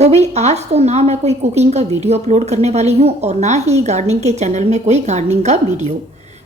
तो भाई आज तो ना मैं कोई कुकिंग का वीडियो अपलोड करने वाली हूँ और ना ही गार्डनिंग के चैनल में कोई गार्डनिंग का वीडियो।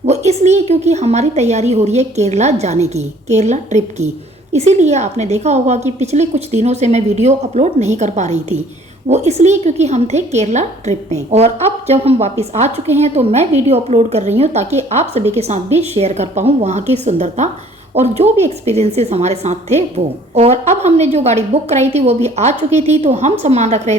वो इसलिए क्योंकि हमारी तैयारी हो रही है केरला जाने की, केरला ट्रिप की। इसीलिए आपने देखा होगा कि पिछले कुछ दिनों से मैं वीडियो अपलोड नहीं कर पा रही थी। वो इसलिए क्योंकि हम थे केरला ट्रिप में, और अब जब हम वापस आ चुके हैं तो मैं वीडियो अपलोड कर रही हूँ ताकि आप सभी के साथ भी शेयर कर पाऊँ वहाँ की सुंदरता और जो भी एक्सपीरियंसेस हमारे साथ थे वो। और अब हमने जो गाड़ी बुक कराई थी वो भी आ चुकी थी, तो हम सामान रख रहे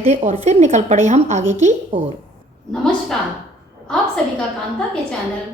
थे और फिर निकल पड़े हम आगे की ओर। नमस्कार, आप सभी का कांता के चैनल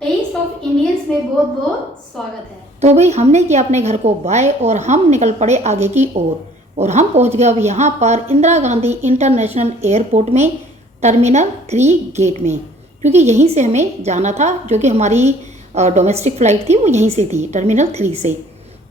टेस्ट ऑफ इंडियंस में बहुत बहुत स्वागत है। तो भाई हमने किया अपने घर को बाय और हम निकल पड़े आगे की ओर, और हम पहुंच गए अब यहाँ पर इंदिरा गांधी इंटरनेशनल एयरपोर्ट में, टर्मिनल 3 गेट में, क्योंकि यहीं से हमें जाना था। जो कि हमारी डोमेस्टिक फ़्लाइट थी वो यहीं से थी, टर्मिनल 3 से।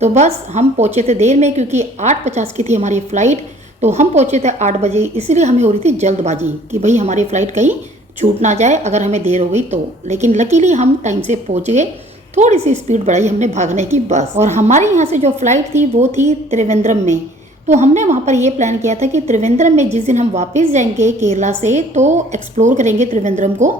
तो बस हम पहुँचे थे देर में, क्योंकि 8:50 की थी हमारी फ़्लाइट। तो हम पहुँचे थे 8 बजे, इसलिए हमें हो रही थी जल्दबाजी कि भाई हमारी फ़्लाइट कहीं छूट ना जाए अगर हमें देर हो गई तो। लेकिन लकीली हम टाइम से पहुँच गए। थोड़ी सी स्पीड बढ़ाई हमने भागने की बस। और हमारे यहाँ से जो फ़्लाइट थी वो थी त्रिवेंद्रम में। तो हमने वहाँ पर ये प्लान किया था कि त्रिवेंद्रम में जिस दिन हम वापस जाएंगे केरला से तो एक्सप्लोर करेंगे त्रिवेंद्रम को।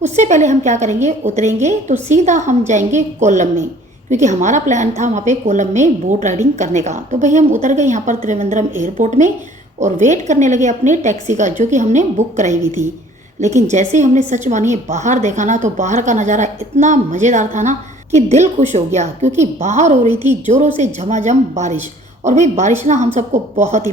उससे पहले हम क्या करेंगे, उतरेंगे तो सीधा हम जाएंगे कोल्लम में, क्योंकि हमारा प्लान था वहाँ पे कोल्लम में बोट राइडिंग करने का। तो भाई हम उतर गए यहाँ पर त्रिवेंद्रम एयरपोर्ट में और वेट करने लगे अपने टैक्सी का, जो कि हमने बुक कराई हुई थी। लेकिन जैसे ही हमने सच मानिए बाहर देखा ना, तो बाहर का नज़ारा इतना मज़ेदार था ना कि दिल खुश हो गया, क्योंकि बाहर हो रही थी ज़ोरों से झमाझम बारिश। और भाई बारिश ना हम सबको बहुत ही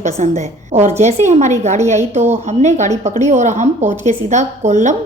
पसंद है। और जैसे ही हमारी गाड़ी आई तो हमने गाड़ी पकड़ी और हम पहुँच गए सीधा कोल्लम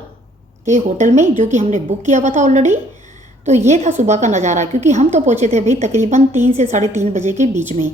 के होटल में, जो कि हमने बुक किया हुआ था ऑलरेडी। तो ये था सुबह का नज़ारा, क्योंकि हम तो पहुँचे थे भाई तकरीबन 3 से 3:30 बजे के बीच में।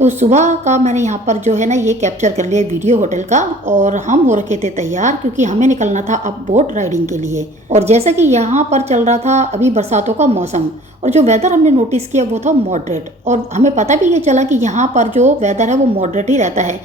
तो सुबह का मैंने यहाँ पर जो है ना ये कैप्चर कर लिया वीडियो होटल का। और हम हो रखे थे तैयार, क्योंकि हमें निकलना था अब बोट राइडिंग के लिए। और जैसा कि यहाँ पर चल रहा था अभी बरसातों का मौसम, और जो वेदर हमने नोटिस किया वो था मॉडरेट। और हमें पता भी ये चला कि यहाँ पर जो वेदर है वो मॉडरेट ही रहता है।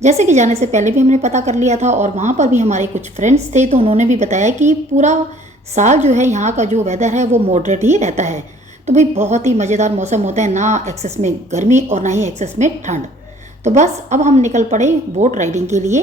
जैसे कि जाने से पहले भी हमने पता कर लिया था, और वहाँ पर भी हमारे कुछ फ्रेंड्स थे तो उन्होंने भी बताया कि पूरा साल जो है यहाँ का जो वेदर है वो मॉडरेट ही रहता है। तो भाई बहुत ही मज़ेदार मौसम होता है, ना एक्सेस में गर्मी और ना ही एक्सेस में ठंड। तो बस अब हम निकल पड़े बोट राइडिंग के लिए,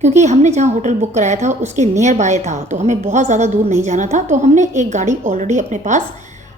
क्योंकि हमने जहाँ होटल बुक कराया था उसके नियर बाय था, तो हमें बहुत ज़्यादा दूर नहीं जाना था। तो हमने एक गाड़ी ऑलरेडी अपने पास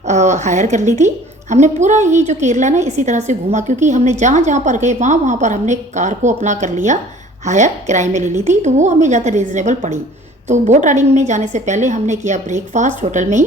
हायर कर ली थी। हमने पूरा ये जो केरला ना इसी तरह से घूमा, क्योंकि हमने जहाँ जहाँ पर गए वहाँ पर हमने कार को अपना कर लिया हायर, किराए में ले ली थी, तो वो हमें ज़्यादा रीज़नेबल पड़ी। तो बोट राइडिंग में जाने से पहले हमने किया ब्रेकफास्ट होटल में ही।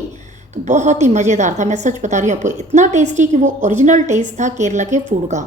तो बहुत ही मज़ेदार था, मैं सच बता रही हूँ आपको, इतना टेस्टी कि वो ओरिजिनल टेस्ट था केरला के फूड का।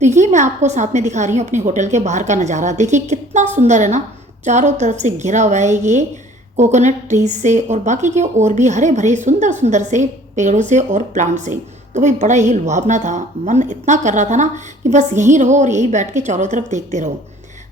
तो ये मैं आपको साथ में दिखा रही हूँ अपने होटल के बाहर का नज़ारा। देखिए कितना सुंदर है ना, चारों तरफ से घिरा हुआ है ये कोकोनट ट्रीज से, और बाकी के और भी हरे भरे सुंदर सुंदर से पेड़ों से और प्लांट से। तो भाई बड़ा ही लुभावना था, मन इतना कर रहा था ना कि बस यहीं रहो और यहीं बैठ के चारों तरफ देखते रहो।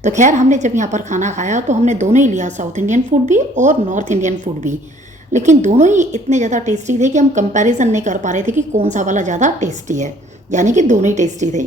तो खैर हमने जब यहाँ पर खाना खाया तो हमने दोनों ही लिया, साउथ इंडियन फूड भी और नॉर्थ इंडियन फूड भी। लेकिन दोनों ही इतने ज़्यादा टेस्टी थे कि हम कंपैरिजन नहीं कर पा रहे थे कि कौन सा वाला ज़्यादा टेस्टी है, यानी कि दोनों ही टेस्टी थे।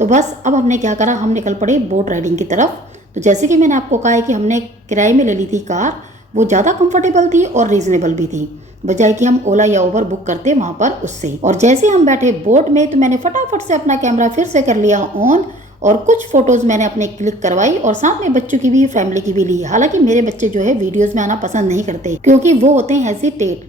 तो बस अब हमने क्या करा, हम निकल पड़े बोट राइडिंग की तरफ। तो जैसे कि मैंने आपको कहा है कि हमने किराए में ले ली थी कार, वो ज़्यादा कंफर्टेबल थी और रीज़नेबल भी थी, बजाय कि हम ओला या उबर बुक करते वहाँ पर उससे। और जैसे हम बैठे बोट में तो मैंने फटाफट से अपना कैमरा फिर से कर लिया ऑन, और कुछ फ़ोटोज़ मैंने अपने क्लिक करवाई, और साथ में बच्चों की भी, फैमिली की भी ली। हालांकि मेरे बच्चे जो है वीडियोज़ में आना पसंद नहीं करते, क्योंकि वो होते हैं हेजिटेट,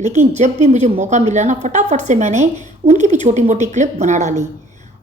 लेकिन जब भी मुझे मौका मिला ना फटाफट से मैंने उनकी भी छोटी मोटी क्लिप बना डाली।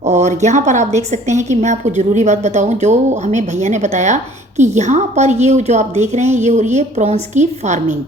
और यहाँ पर आप देख सकते हैं कि मैं आपको ज़रूरी बात बताऊँ, जो हमें भैया ने बताया कि यहाँ पर ये जो आप देख रहे हैं ये हो रही है प्रॉन्स की फार्मिंग।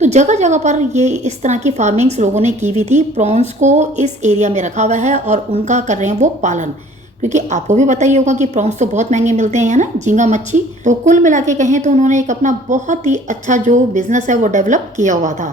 तो जगह जगह पर ये इस तरह की फार्मिंग्स लोगों ने की हुई थी, प्रॉन्स को इस एरिया में रखा हुआ है और उनका कर रहे हैं वो पालन। क्योंकि आपको भी पता ही होगा कि प्रॉन्स तो बहुत महंगे मिलते हैं ना, झींगा मच्छी। तो कुल मिला के कहें तो उन्होंने एक अपना बहुत ही अच्छा जो बिज़नेस है वो डेवलप किया हुआ था।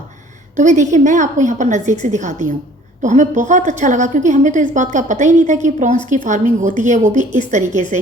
तो भाई देखिए मैं आपको यहाँ पर नज़दीक से दिखाती हूँ। तो हमें बहुत अच्छा लगा, क्योंकि हमें तो इस बात का पता ही नहीं था कि प्रॉन्स की फार्मिंग होती है, वो भी इस तरीके से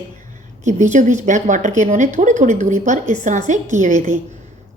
कि बीचों बीच बैक वाटर के इन्होंने थोड़ी थोड़ी दूरी पर इस तरह से किए हुए थे।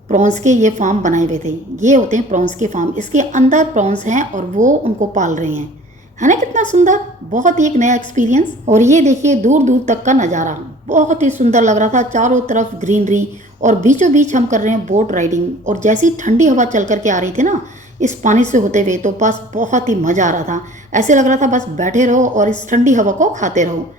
प्रॉन्स के ये फार्म बनाए हुए थे, ये होते हैं प्रॉन्स के फार्म। इसके अंदर प्रॉन्स हैं और वो उनको पाल रहे हैं, है ना कितना सुंदर, बहुत ही एक नया एक्सपीरियंस। और ये देखिए दूर दूर तक का नज़ारा बहुत ही सुंदर लग रहा था, चारों तरफ ग्रीनरी, और बीचों बीच हम कर रहे हैं बोट राइडिंग। और जैसी ठंडी हवा चल करके आ रही थी ना, इस पानी से होते हुए, तो बस बहुत ही मज़ा आ रहा था। ऐसे लग रहा था बस बैठे रहो और इस ठंडी हवा को खाते रहो।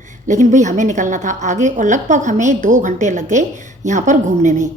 लेकिन भाई हमें निकलना था आगे और लगभग हमें 2 घंटे लग गए यहाँ पर घूमने में।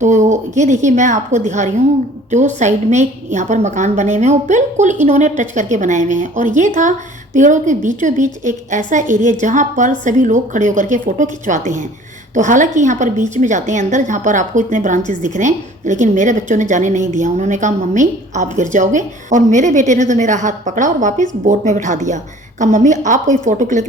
तो ये देखिए मैं आपको दिखा रही हूँ, जो साइड में यहाँ पर मकान बने हुए हैं वो बिल्कुल इन्होंने टच करके बनाए हुए हैं। और ये था पेड़ों के बीचों बीच एक ऐसा एरिया जहाँ पर सभी लोग खड़े होकर के फ़ोटो खिंचवाते हैं। तो हालांकि यहाँ पर बीच में जाते हैं अंदर, जहाँ पर आपको इतने ब्रांचेस दिख रहे हैं, लेकिन मेरे बच्चों ने जाने नहीं दिया। उन्होंने कहा मम्मी आप गिर जाओगे, और मेरे बेटे ने तो मेरा हाथ पकड़ा और वापस बोट में बैठा दिया। कहा मम्मी आप कोई फ़ोटो क्लिक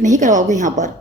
नहीं करवाओगे यहाँ पर।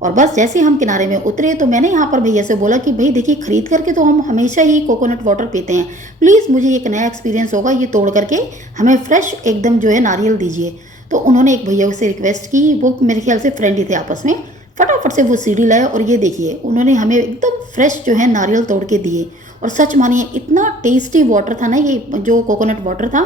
और बस जैसे हम किनारे में उतरे तो मैंने यहाँ पर भैया से बोला कि भाई देखिए खरीद करके तो हम हमेशा ही कोकोनट वाटर पीते हैं, प्लीज़ मुझे एक नया एक्सपीरियंस होगा, ये तोड़ करके हमें फ्रेश एकदम जो है नारियल दीजिए। तो उन्होंने एक भैया से रिक्वेस्ट की, वो मेरे ख्याल से फ्रेंड ही थे आपस में, फटाफट से वो सीढ़ी लाए और ये देखिए उन्होंने हमें एकदम फ्रेश जो है नारियल तोड़ के दिए। और सच मानिए इतना टेस्टी वाटर था ना, ये जो कोकोनट वाटर था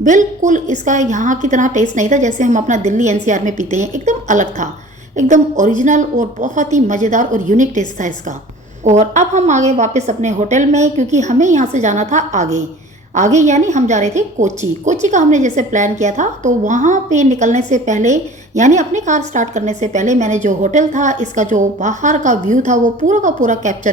बिल्कुल इसका यहाँ की तरह टेस्ट नहीं था जैसे हम अपना दिल्ली एनसीआर में पीते हैं, एकदम अलग था, एकदम ओरिजिनल और बहुत ही मज़ेदार और यूनिक टेस्ट था इसका। और अब हम आ गए वापस अपने होटल में, क्योंकि हमें यहाँ से जाना था आगे आगे, यानी हम जा रहे थे कोच्चि। कोच्चि का हमने जैसे प्लान किया था, तो वहाँ पे निकलने से पहले यानी अपनी कार स्टार्ट करने से पहले मैंने जो होटल था इसका जो बाहर का व्यू था वो पूरा का पूरा कैप्चर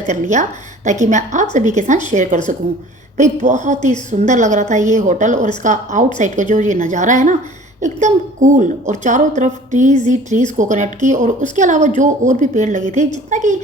कर लिया, ताकि मैं आप सभी के साथ शेयर कर सकूँ। भाई बहुत ही सुंदर लग रहा था ये होटल, और इसका आउटसाइड का जो ये नज़ारा है ना एकदम कूल, और चारों तरफ ट्रीज़ ही ट्रीज़ कोकोनट की, और उसके अलावा जो और भी पेड़ लगे थे, जितना कि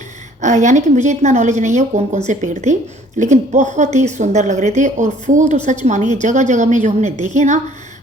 यानी कि मुझे इतना नॉलेज नहीं है कौन कौन से पेड़ थे, लेकिन बहुत ही सुंदर लग रहे थे। और फूल तो सच मानिए जगह जगह में जो हमने देखे ना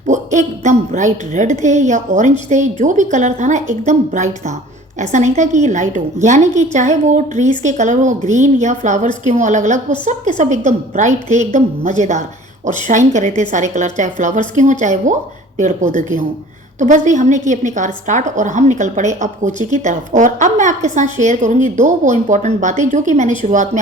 वो एकदम ब्राइट रेड थे या ऑरेंज थे, जो भी कलर था ना एकदम ब्राइट था, ऐसा नहीं था कि ये लाइट हो। यानी कि चाहे वो ट्रीज़ के कलर हो ग्रीन या फ्लावर्स के हों अलग अलग, वो सब के सब एकदम ब्राइट थे, एकदम मज़ेदार और शाइन कर रहे थे सारे कलर, चाहे फ्लावर्स के हों चाहे वो पेड़ पौधे के हों। तो बस भी हमने की अपनी कार स्टार्ट और हम निकल पड़े अब कोच्चि की तरफ। और अब मैं आपके साथ शेयर करूंगी 2 वो इम्पोर्टेंट बातें जो कि मैंने शुरुआत में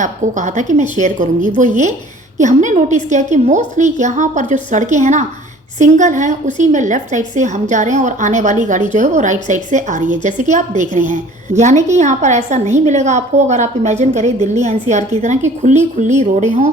आपको कहा था कि मैं शेयर करूंगी। वो ये कि हमने नोटिस किया कि मोस्टली यहाँ पर जो सड़कें हैं ना सिंगल है, उसी में लेफ्ट साइड से हम जा रहे हैं और आने वाली गाड़ी जो है वो राइट साइड से आ रही है, जैसे कि आप देख रहे हैं। यानी कि यहाँ पर ऐसा नहीं मिलेगा आपको, अगर आप इमेजिन करें दिल्ली एनसीआर की तरह की खुली खुली रोडें हों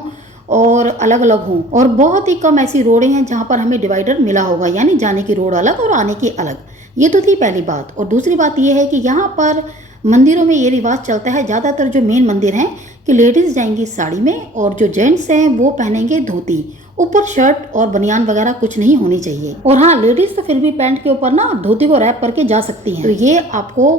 और अलग अलग हों, और बहुत ही कम ऐसी रोडें हैं जहाँ पर हमें डिवाइडर मिला होगा, यानी जाने की रोड अलग और आने की अलग। ये तो थी पहली बात। और दूसरी बात ये है कि यहाँ पर मंदिरों में ये रिवाज चलता है, ज़्यादातर जो मेन मंदिर हैं, कि लेडीज़ जाएंगी साड़ी में और जो जेंट्स हैं वो पहनेंगे धोती, ऊपर शर्ट और बनियान वगैरह कुछ नहीं होनी चाहिए। और हाँ लेडीज़ तो फिर भी पैंट के ऊपर ना धोती को रैप करके जा सकती हैं। तो ये आपको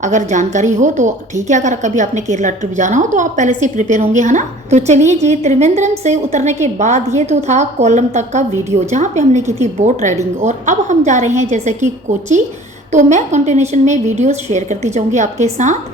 अगर जानकारी हो तो ठीक है, अगर कभी आपने केरला ट्रिप जाना हो तो आप पहले से प्रिपेयर होंगे, है ना। तो चलिए जी, त्रिवेंद्रम से उतरने के बाद ये तो था कोल्लम तक का वीडियो जहाँ पे हमने की थी बोट राइडिंग, और अब हम जा रहे हैं जैसे कि कोच्चि। तो मैं कंटिन्यूशन में वीडियोस शेयर करती जाऊंगी आपके साथ,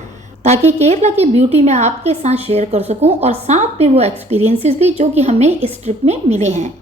ताकि केरला की ब्यूटी मैं आपके साथ शेयर कर सकूं और साथ में वो एक्सपीरियंसेस भी जो कि हमें इस ट्रिप में मिले हैं।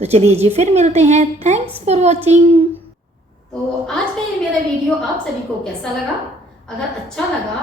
तो चलिए जी फिर मिलते हैं, थैंक्स फॉर वॉचिंग। तो आज का ये मेरा वीडियो आप सभी को कैसा लगा? अगर अच्छा लगा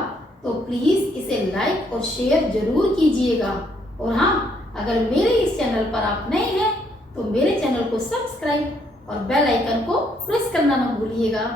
तो प्लीज़ इसे लाइक और शेयर जरूर कीजिएगा। और हाँ, अगर मेरे इस चैनल पर आप नए हैं तो मेरे चैनल को सब्सक्राइब और बेल आइकन को प्रेस करना ना भूलिएगा।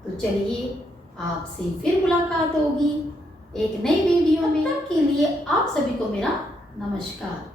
तो चलिए आपसे फिर मुलाकात होगी एक नई वीडियो में, तब के लिए आप सभी को मेरा नमस्कार।